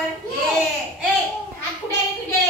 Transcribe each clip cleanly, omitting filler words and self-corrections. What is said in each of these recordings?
proper A हात कुठे आहे तुझे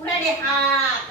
उघडे हात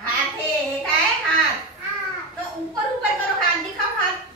हात हे काय हात तो ऊपर ऊपर करो हात दिखाओ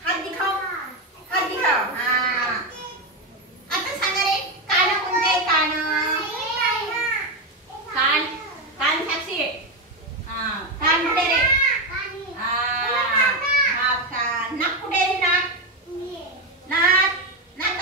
हात दिखाओ हाँ आता सांगा रे कान कोणते कान कान कान साक्षी हाँ कान कुठे रे हाँ कान नाक कुठे रे नाक नाक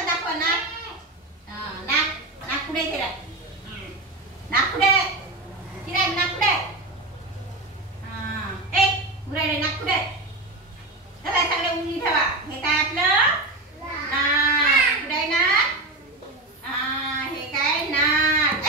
दाखवा नाक कुठे तेरा नाक कुठे नाक कुठे उघडे नाक कुठे चला सगळे उंगली ठेवा हे काय आपलं नाक कुठे नाक हे काय नाक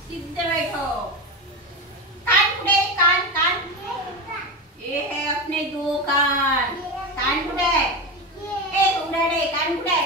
सिद्ध बैठो कान कुठे कान ये है अपने दो कान कुठे उघडे कान कुठे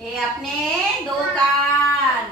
ये अपने दो कान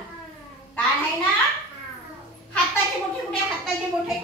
है ना हाताचे बोटे कुठे हाताचे बोटे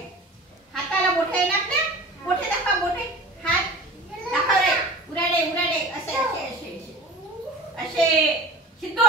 हाताला बोटे आहे ना आपल्या बोटे दाखवा बोटे हात दाखव रे उराडे असे असे असे असे सिद्धो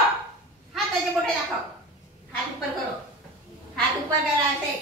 हाताचे बोटे दाखव हात ऊपर करो हात ऊपर करा असे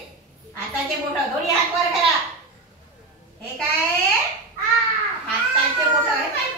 हाताचे बोट दोन्ही हात वर करा हे काय हाताचे बोट हे काय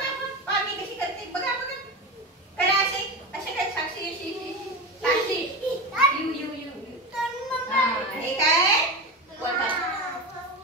मी कशी करते बघा करा असे असे काय साक्षी यू हे काय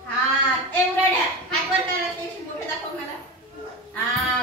हात एवढ्या हात वर करा अशी बोट दाखव मला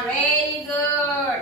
व्हेरी गुड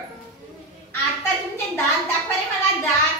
आता तुमचे दात दाखवा रे मला दात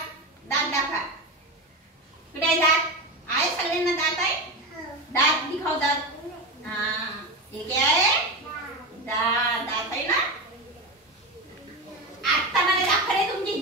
दाखवा कुठे आहे दात आहे सगळ्यांना दात आहे दात दिखाओ दात हे काय आहे दात आहे ना आता मला दाखवा रे तुमची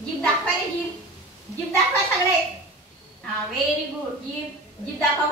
जीभ दाखवा रे जीभ दाखवा सगळे व्हेरी गुड जीभ दाखव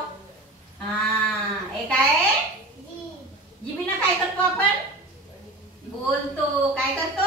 हे काय जिभीनं काय करतो आपण बोलतो काय करतो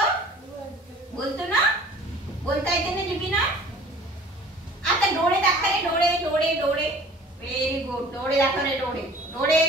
बोलतो ना बोलता येते ना जिभीनं आता डोळे दाखवा रे डोळे व्हेरी गुड डोळे दाखव रे डोळे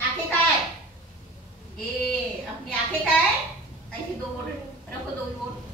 आंखें काय अपनी आंखें काय ऐसे दो बोट रखो दो बोट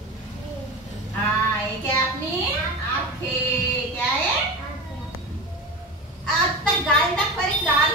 ये क्या अपनी आंखें क्या है आता गाल दाखवा रे गाल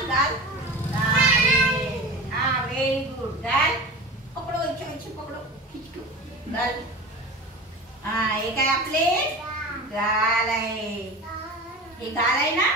व्हेरी गुड गाल पकड़ो इच्छे पकड़ो खींच गाल हे काय आपले गाल आहे हे गाल आहे ना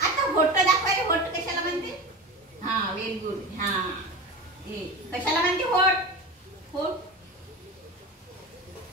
आता होठ दाखवा रे होठ कशाला म्हणते व्हेरी गुड कशाला म्हणते होठ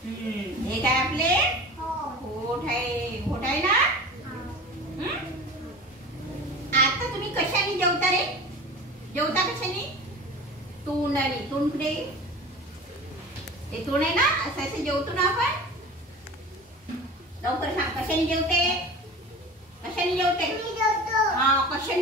हे काय आपले होठ आहे ना आता तुम्ही कशाने जेवता रे जेवता कशाने तोंडाने तोंड कुठे ते तोंड आहे ना असं जेवतो ना आपण लवकर सांग कशाने जेवते कशाने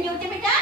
जेवते बेटा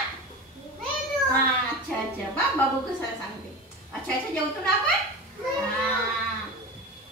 अच्छा बाबू कसं सांगते अच्छा जेवतो ना आपण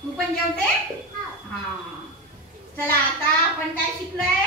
तू पण जेवते चला आता आपण काय शिकलोय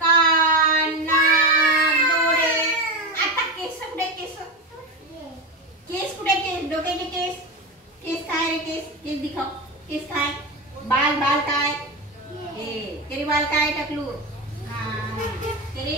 कान डोळे आता केस कुठे केस कुठे डोक्याचे केस काय रे केस दिखाओ केस काय बाल काय तेरे बाल काय टकलू तेरे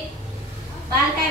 बाल काय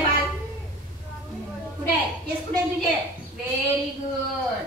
कुठे केस कुठे तुझे व्हेरी गुड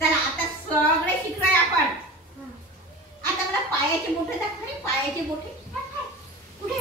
चला आता सगळे शिकलोय आपण आता मला पायाचे बोटे दाखवा रे पायाचे बोटे कुठे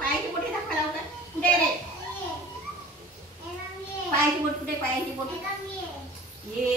पायाचे बोटे दाखवा लवकर कुठे रे पायाचे बोट ये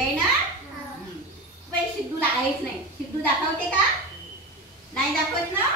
आहे ना सिद्धूला आहेच नाही सिद्धू दाखवते का नाही दाखवत ना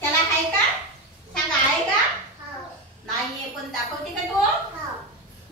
त्याला आहे का सांगा आहे का नाहीये पण दाखवते का तो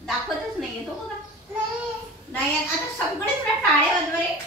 दाखवतच नाहीये तो बघा नाही आता सगळे तुला टाळे वाजवा रे